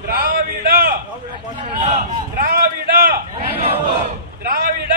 திராவிட திராவிட திராவிட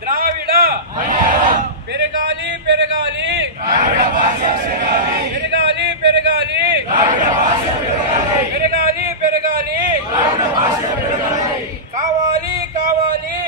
திராவிட பெருகாலி பெருகாலி பெருகாலி பெருகாலி பெருகாலி பெருகாலி காவாலி காவாலி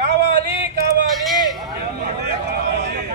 காவாலி காவாலி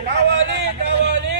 ಕಾವಾಲಿ ಕಾವಾಲಿ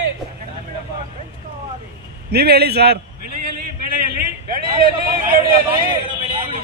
ನೀವ್ ಹೇಳಿ ಸರ್. ಬೆಳೆಯಲಿ ಬೆಳೆಯಲಿ ಬೆಳೆಯಲಿ ಬೆಳೆಯಲಿ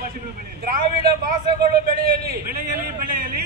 ದ್ರಾವಿಡ ಭಾಷೆಗಳು ಬೆಳೆಯಲಿ ಬೆಳೆಯಲಿ ಬೆಳೆಯಲಿ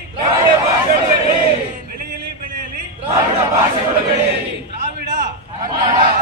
ಬೆಳೆಯಲಿ ಬೆಳೆಯಲಿ ದ್ರಾವಿಡ ಭಾಷೆಗಳು ಬೆಳೆಯಲಿ ದ್ರಾವಿಡ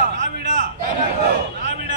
ದ್ರಾವಿಡ ದ್ರಾವಿಡ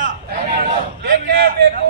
ಬೇಕೇ ಬೇಕು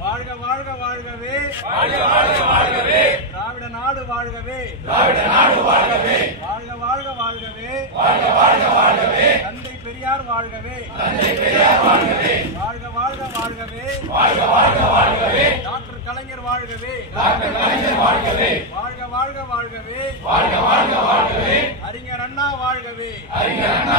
வாழ்க வாழ்க வாழ்கவே வாழ்க வாழ்க வாழ்கவே திராவிட நாடு வாழ்கவே திராவிட நாடு வாழ்கவே வாழ்க வாழ்க வாழ்கவே வாழ்க வாழ்க வாழ்கவே தந்தை பெரியார் வாழ்கவே தந்தை பெரியார் வாழ்கவே வாழ்க வாழ்க வாழ்கவே வாழ்க வாழ்க வாழ்கவே டாக்டர் கலைஞர் வாழ்கவே டாக்டர் கலைஞர் வாழ்கவே வாழ்க வாழ்க வாழ்கவே வாழ்க வாழ்க வாழ்கவே அறிஞர் அண்ணா வாழ்கவே அறிஞர் அண்ணா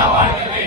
வாழ்கவே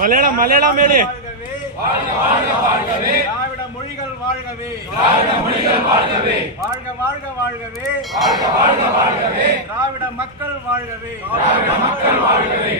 மலையாளம் மலையாளம் மேலே வாழ்கவே வாழ்க வாழ்க வாழ்கவே திராவிட மொழிகள் வாழ்கவே திராவிட மொழிகள் வாழ்கவே வாழ்க வாழ்க வாழ்கவே வாழ்க வாழ்க வாழ்கவே திராவிட மக்கள் வாழ்கவே திராவிட மக்கள் வாழ்கவே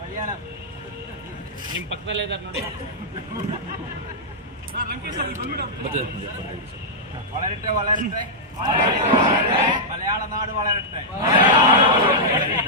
மலையாளம் ನಿಮ್ಮ ಪಕ್ಕದಲ್ಲೇ ಇದ್ದಾರೆ ನೋಡಿ. വളരട്ടെ വളരട്ടെ മലയാള നാട് വളരട്ടെ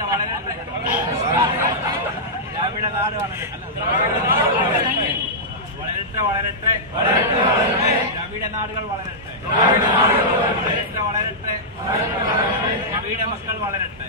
വളരട്ടെ ദ്രാവിഡ നാട് വളരട്ടെ വളരട്ടെ ദ്രാവിഡ നാടുകൾ വളരട്ടെ വളരട്ടെ വളരട്ടെ ദ്രാവിഡ മക്കൾ വളരട്ടെ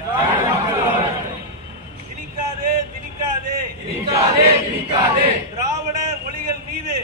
திணிக்காதே திணிக்காதே திணிக்காதே திணிக்காதே திராவிட மொழிகள் மீது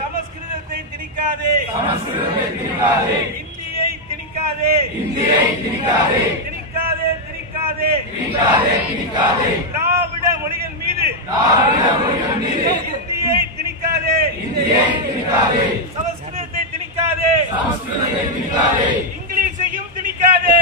சமஸ்கிருதத்தை திணிக்காதே சமஸ்கிருதத்தை திணிக்காதே இந்தியை திணிக்காதே இந்தியை திணிக்காதே திணிக்காதே திணிக்காதே திணிக்காதே திணிக்காதே திராவிட மொழிகள் மீது திராவிட மொழிகள் மீது இந்தியை திணிக்காதே இந்தியை திணிக்காதே சமஸ்கிருதத்தை திணிக்காதே சமஸ்கிருதத்தை திணிக்காதே இங்கிலீஷையும் திணிக்காதே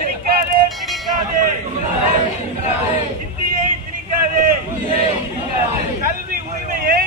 திணிக்காதே திணிக்காதே இந்தியை திணிக்காதே கல்வி உரிமையை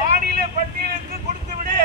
மாநில பட்டியலுக்கு கொடுத்துவிடு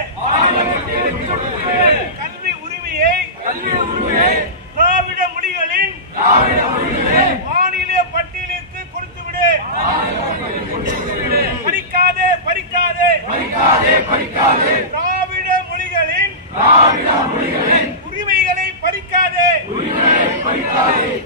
கல்வி உரிமையை திராவிட மொழிகளின் மாநில பட்டியலுக்கு கொடுத்துவிடு பறிக்காதே பறிக்காதே படிக்காதே திராவிட மொழிகளின் உரிமைகளை பறிக்காதே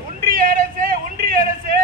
ஒன்றிய அரசே ஒன்றிய அரசே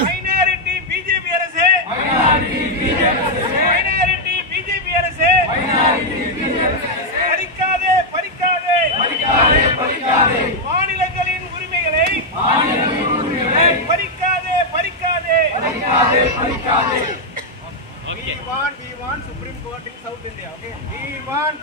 மைனாரிட்டி பிஜேபி அரசே மைனாரிட்டி பிஜேபி அரசே பறிக்காதே பறிக்காதே மாநிலங்களின் உரிமைகளை பறிக்காதே பறிக்காதே We want Supreme Court in South India. Okay. We want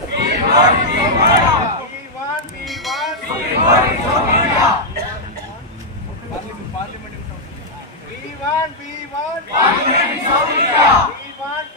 Supreme Court in South India. Parliament in South India. We want Parliament in South India. We want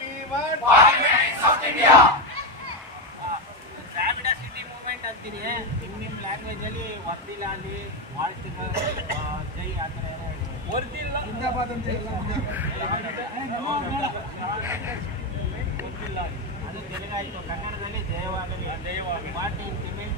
Parliament in South India. Dravida city movement ಅಂತೀರಿ, ನಿಮ್ಮ language ಅಲ್ಲಿ ವರ್ದಿಲಾಲಿ ವಾಳ್ತಿಗಳು ಜೈ ಆ ಥರ ಏನೋ ಹೇಳಿ. ವರ್ದಿಲ್ಲ ಜಿಂದಾಬಾದ್ ಅಂತ ಹೇಳಿ. ಅದು ತೆಲುಗಾಯ್ತು. ಕನ್ನಡದಲ್ಲಿ ಜಯವಾಗಲಿ ಜಯವಾಗಲಿ ಮಾರ್ಟಿ ಇಂಟಿಮೆಂಟ್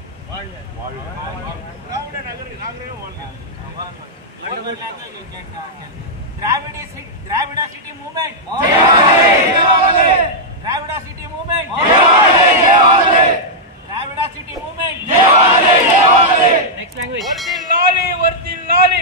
திராவிட நாகரிகம் வாழ்க. Dravida City Movement. Dravida City Movement. Dravida City Movement. Next language. ವರ್ದಿಲ್ಲಾಲಿ ವರ್ದಿಲ್ಲಾಲಿ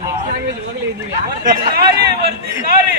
Next language ಹೋಗಲಿ ನೀವು. ವರ್ದಿಲ್ಲಾಲಿ ವರ್ದಿಲ್ಲಾಲಿ